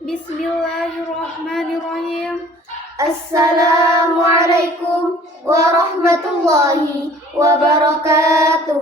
Bismillahirrahmanirrahim. Assalamualaikum warahmatullahi wabarakatuh.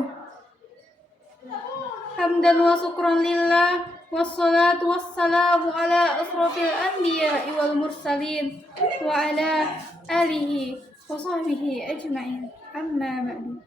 Hamdan wa syukran lillah, wassalatu wassalamu ala asrofil anbiya wal mursalin wa ala alihi wa sahbihi ajma'in. Amma ba'du.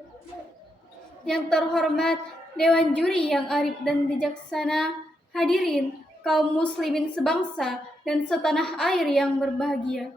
Yang terhormat Dewan Juri yang arif dan bijaksana, hadirin kaum muslimin sebangsa dan setanah air yang berbahagia,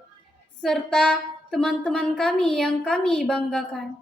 serta teman-teman kami yang kami banggakan.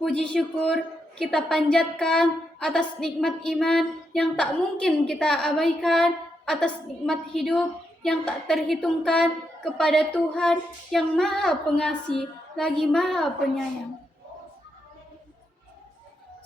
Puji syukur kita panjatkan atas nikmat iman yang tak mungkin kita abaikan, atas nikmat hidup yang tak terhitungkan kepada Tuhan yang Maha Pengasih lagi Maha Penyayang.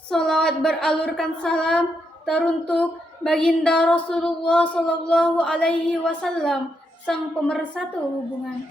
Salawat beralurkan salam teruntuk baginda Rasulullah Sallallahu Alaihi Wasallam, sang pemersatu hubungan.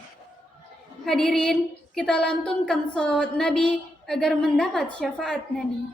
Hadirin, kita lantunkan salawat Nabi agar mendapat syafaat Nabi.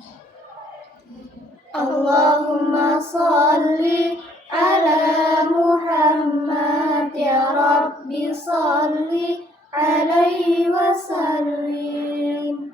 Allahumma salli ala Muhammad, ya Rabbi salli alaihi wasallim.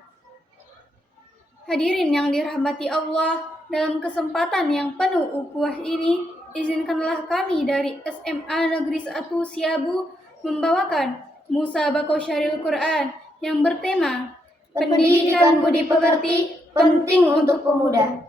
Hadirin yang dirahmati Allah, dalam kesempatan yang penuh ukhuwah ini, izinkanlah kami dari SMA Negeri 1 Siabu membawakan Musabaqah Syaril Quran yang bertema Pendidikan budi pekerti penting untuk pemuda.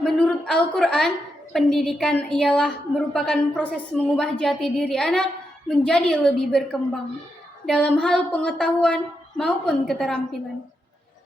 Menurut Al-Quran, pendidikan ialah merupakan proses mengubah jati diri anak menjadi lebih berkembang dalam hal pengetahuan maupun keterampilan.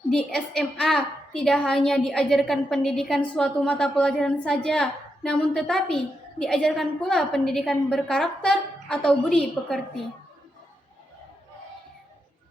Di SMA tidak hanya diajarkan pendidikan suatu mata pelajaran saja, namun tetapi diajarkan pula pendidikan berkarakter atau budi pekerti.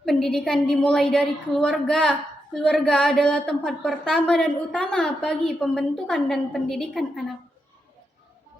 Pendidikan dimulai dari keluarga. Keluarga adalah tempat pertama dan utama bagi pembentukan dan pendidikan anak.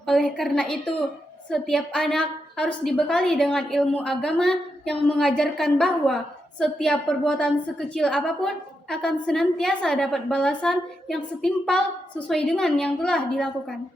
Oleh karena itu, setiap anak harus dibekali dengan ilmu agama yang mengajarkan bahwa setiap perbuatan sekecil apapun akan senantiasa dapat balasan yang setimpal sesuai dengan yang telah dilakukan.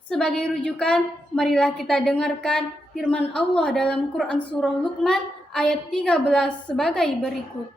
Sebagai rujukan, marilah kita dengarkan firman Allah dalam Quran Surah Luqman ayat 13 sebagai berikut.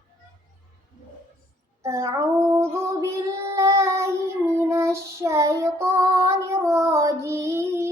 A'udzu billahi minasy syaithanir rajim.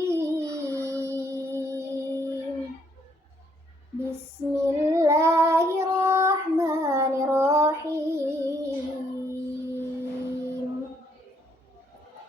Bismillahirrahmanirrahim.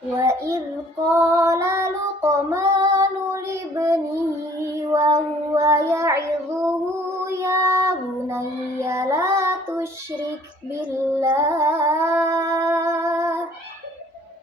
Wa idh qala Luqmanu libnihi wa huwa ya'idhuhu ya bunayya la tusyrik billah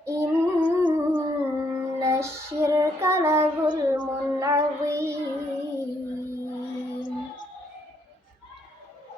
inna syirka la zulmun 'adzim.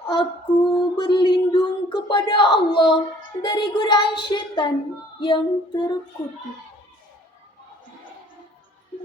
Aku berlindung kepada Allah dari godaan syaitan yang terkutuk.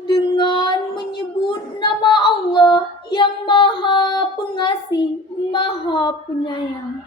Dengan menyebut nama Allah yang Maha Pengasih, Maha Penyayang.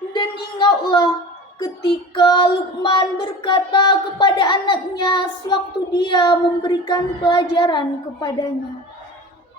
Dan ingatlah ketika Luqman berkata kepada anaknya sewaktu dia memberikan pelajaran kepadanya,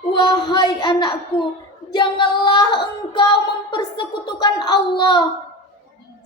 "Wahai anakku, janganlah engkau mempersekutukan Allah.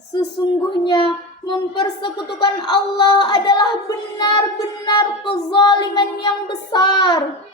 Sesungguhnya mempersekutukan Allah adalah benar-benar kezaliman yang besar."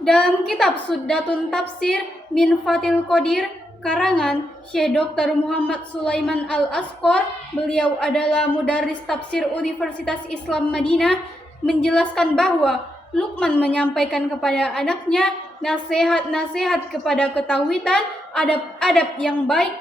Dalam kitab Suddatun Tafsir min Fathil Qadir karangan Syekh Dr. Muhammad Sulaiman Al-Asqar, beliau adalah mudarris tafsir Universitas Islam Madinah, menjelaskan bahwa Luqman menyampaikan kepada anaknya nasihat-nasihat kepada ketawitan, adab-adab yang baik,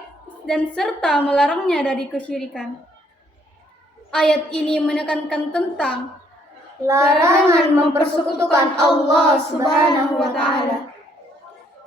dan serta melarangnya dari kesyirikan. Ayat ini menekankan tentang Larangan mempersekutukan Allah Subhanahu wa Ta'ala.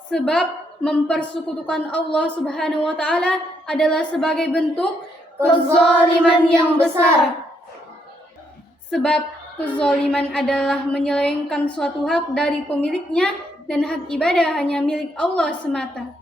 Sebab mempersekutukan Allah Subhanahu wa Ta'ala adalah sebagai bentuk Kezaliman yang besar. Sebab kezaliman adalah menyelewengkan suatu hak dari pemiliknya, dan hak ibadah hanya milik Allah semata.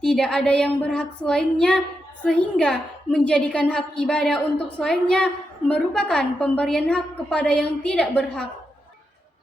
Tidak ada yang berhak selainnya, sehingga menjadikan hak ibadah untuk selainnya merupakan pemberian hak kepada yang tidak berhak.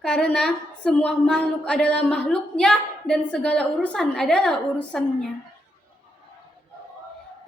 Karena semua makhluk adalah makhluknya dan segala urusan adalah urusannya.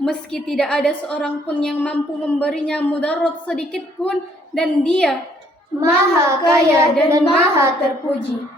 Meski tidak ada seorang pun yang mampu memberinya mudarat sedikit pun, dan Dia Maha Kaya dan Maha Terpuji.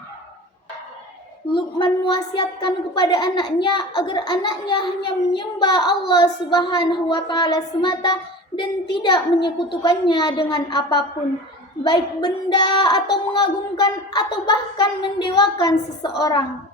Luqman mewasiatkan kepada anaknya agar anaknya hanya menyembah Allah Subhanahu wa Ta'ala semata dan tidak menyekutukannya dengan apapun, baik benda atau mengagungkan atau bahkan mendewakan seseorang.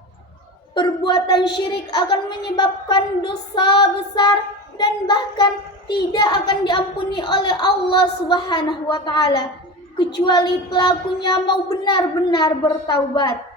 Perbuatan syirik akan menyebabkan dosa besar dan bahkan tidak akan diampuni oleh Allah Subhanahu wa Ta'ala kecuali pelakunya mau benar-benar bertaubat.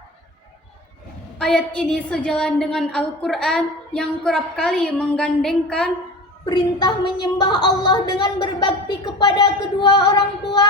Ayat ini sejalan dengan Al-Quran yang kerap kali menggandengkan perintah menyembah Allah dengan berbakti kepada kedua orang tua,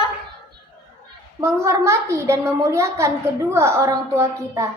menghormati dan memuliakan kedua orang tua kita.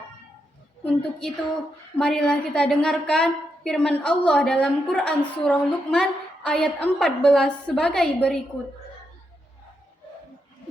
Untuk itu, marilah kita dengarkan firman Allah dalam Quran Surah Luqman ayat 14 sebagai berikut.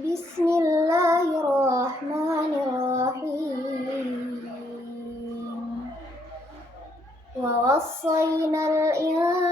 Bismillahirrahmanirrahim. ووصينا الإنسان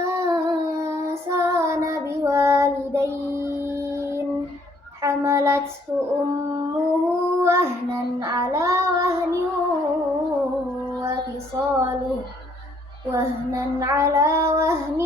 بوالديه حملته أمه وهنا على وهن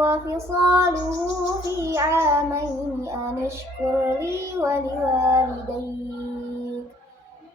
وفصاله في عامين أن اشكر لي ولوالديك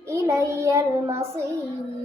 إلي المصير.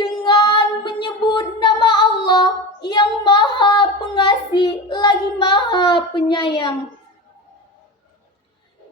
dengan menyebut nama Allah yang Maha Pengasih lagi Maha Penyayang.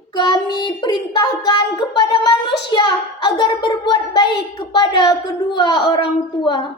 Kami perintahkan kepada manusia agar berbuat baik kepada kedua orang tua.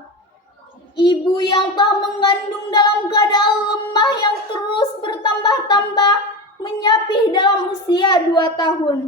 Ibu yang telah mengandung dalam keadaan lemah yang terus bertambah-tambah menyapih dalam usia 2 tahun.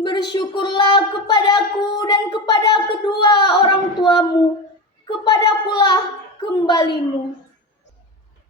Bersyukurlah kepadaku dan kepada kedua orang tuamu, kepadakulah kembalimu.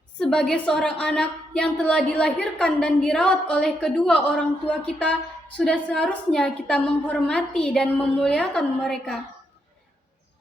Sebagai seorang anak yang telah dilahirkan dan dirawat oleh kedua orang tua kita, sudah seharusnya kita menghormati dan memuliakan mereka.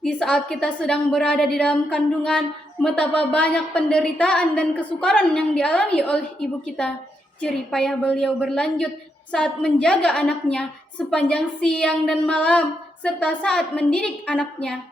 Di saat kita sedang berada di dalam kandungan, betapa banyak penderitaan dan kesukaran yang dialami oleh ibu kita. Jerih payah beliau berlanjut saat menjaga anaknya sepanjang siang dan malam, serta saat mendidik anaknya.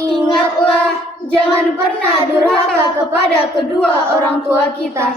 Ingatlah, jangan pernah durhaka kepada kedua orang tua kita.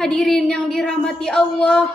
Hadirin yang dirahmati Allah,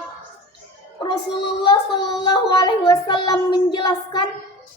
Rasulullah Shallallahu Alaihi Wasallam menjelaskan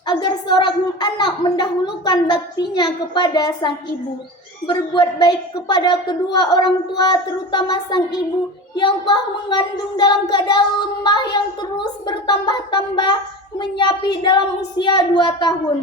agar seorang anak mendahulukan baktinya kepada sang ibu, berbuat baik kepada kedua orang tua, terutama sang ibu yang telah mengandung dalam keadaan lemah yang terus bertambah-tambah, menyapih dalam usia 2 tahun.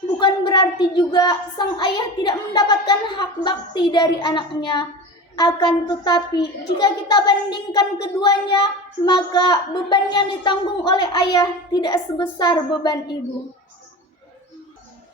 Bukan berarti juga sang ayah tidak mendapatkan hak bakti dari anaknya. Akan tetapi, jika kita bandingkan keduanya, maka beban yang ditanggung oleh ayah tidak sebesar beban ibu.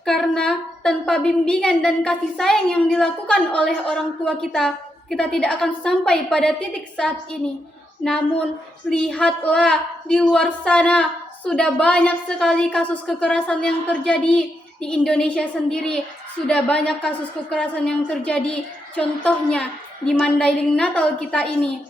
karena tanpa bimbingan dan kasih sayang yang dilakukan oleh orang tua kita, kita tidak akan sampai pada titik saat ini. Namun, lihatlah di luar sana, sudah banyak sekali kasus kekerasan yang terjadi. Di Indonesia sendiri, sudah banyak kasus kekerasan yang terjadi. Contohnya, di Mandailing Natal kita ini,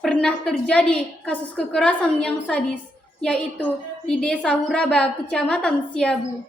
pernah terjadi kasus kekerasan yang sadis, yaitu di Desa Huraba, Kecamatan Siabu.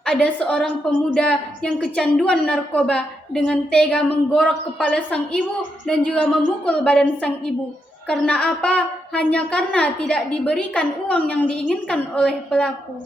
Ada seorang pemuda yang kecanduan narkoba dengan tega menggorok kepala sang ibu dan juga memukul badan sang ibu. Karena apa? Hanya karena tidak diberikan uang yang diinginkan oleh pelaku.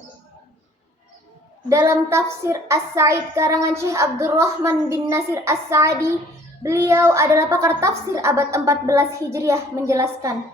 Dalam tafsir As-Sa'id karangan Syekh Abdurrahman bin Nasir As-Sa'di, beliau adalah pakar tafsir abad 14 Hijriah, menjelaskan,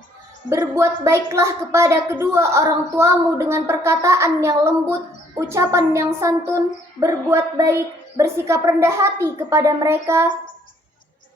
berbuat baiklah kepada kedua orang tuamu dengan perkataan yang lembut, ucapan yang santun, berbuat baik, bersikap rendah hati kepada mereka,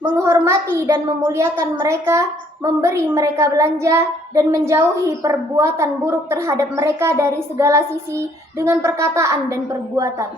menghormati dan memuliakan mereka, memberi mereka belanja, dan menjauhi perbuatan buruk terhadap mereka dari segala sisi dengan perkataan dan perbuatan.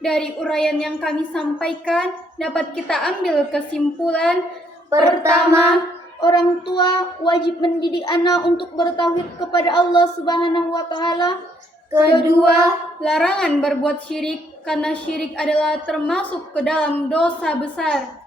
Dari uraian yang kami sampaikan, dapat kita ambil kesimpulan. Pertama, Orang tua wajib mendidik anak untuk bertauhid kepada Allah Subhanahu wa taala. Kedua, larangan berbuat syirik karena syirik adalah termasuk ke dalam dosa besar.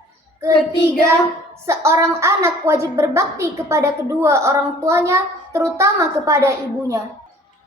ketiga, seorang anak wajib berbakti kepada kedua orang tuanya, terutama kepada ibunya.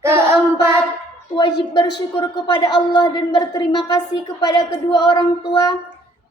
Keempat, wajib bersyukur kepada Allah dan berterima kasih kepada kedua orang tua.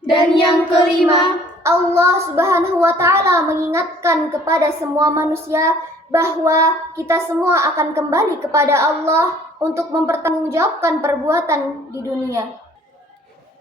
Dan yang kelima, Allah Subhanahu wa taala mengingatkan kepada semua manusia bahwa kita semua akan kembali kepada Allah untuk mempertanggungjawabkan perbuatan di dunia.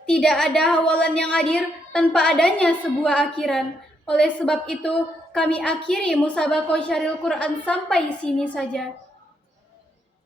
tidak ada hawalan yang hadir tanpa adanya sebuah akhiran. Oleh sebab itu, kami akhiri Musabakoh Syaril Quran sampai sini saja.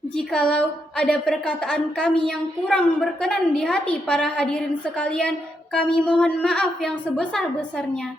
Jikalau ada perkataan kami yang kurang berkenan di hati para hadirin sekalian, kami mohon maaf yang sebesar-besarnya.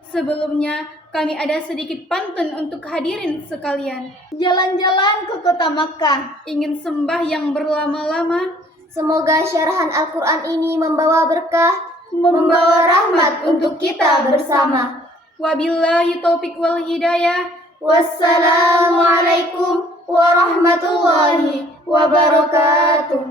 Sebelumnya, kami ada sedikit pantun untuk hadirin sekalian. Jalan-jalan ke kota Makkah. Ingin sembah yang berlama-lama, Semoga syarahan Al-Quran ini membawa berkah, membawa rahmat untuk kita bersama. wabillahi taufiq wal hidayah. Wassalamualaikum warahmatullahi wabarakatuh.